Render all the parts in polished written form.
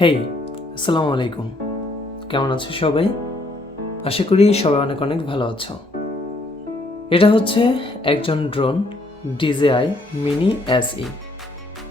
হেই, আসসালামু আলাইকুম। কেমন আছো সবাই? আশা করি সবাই অনেক অনেক ভালো আছো। এটা হচ্ছে একজন drone DJI mini SE।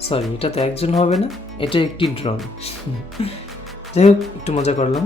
Sorry, এটা তো একজন হবে না, এটা একটি ড্রোন। যাই হোক, একটু মজা করলাম।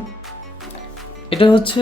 এটা হচ্ছে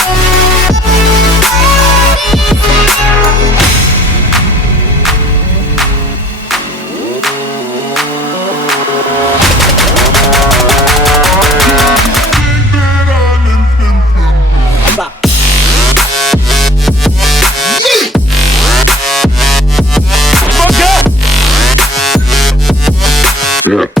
Yeah.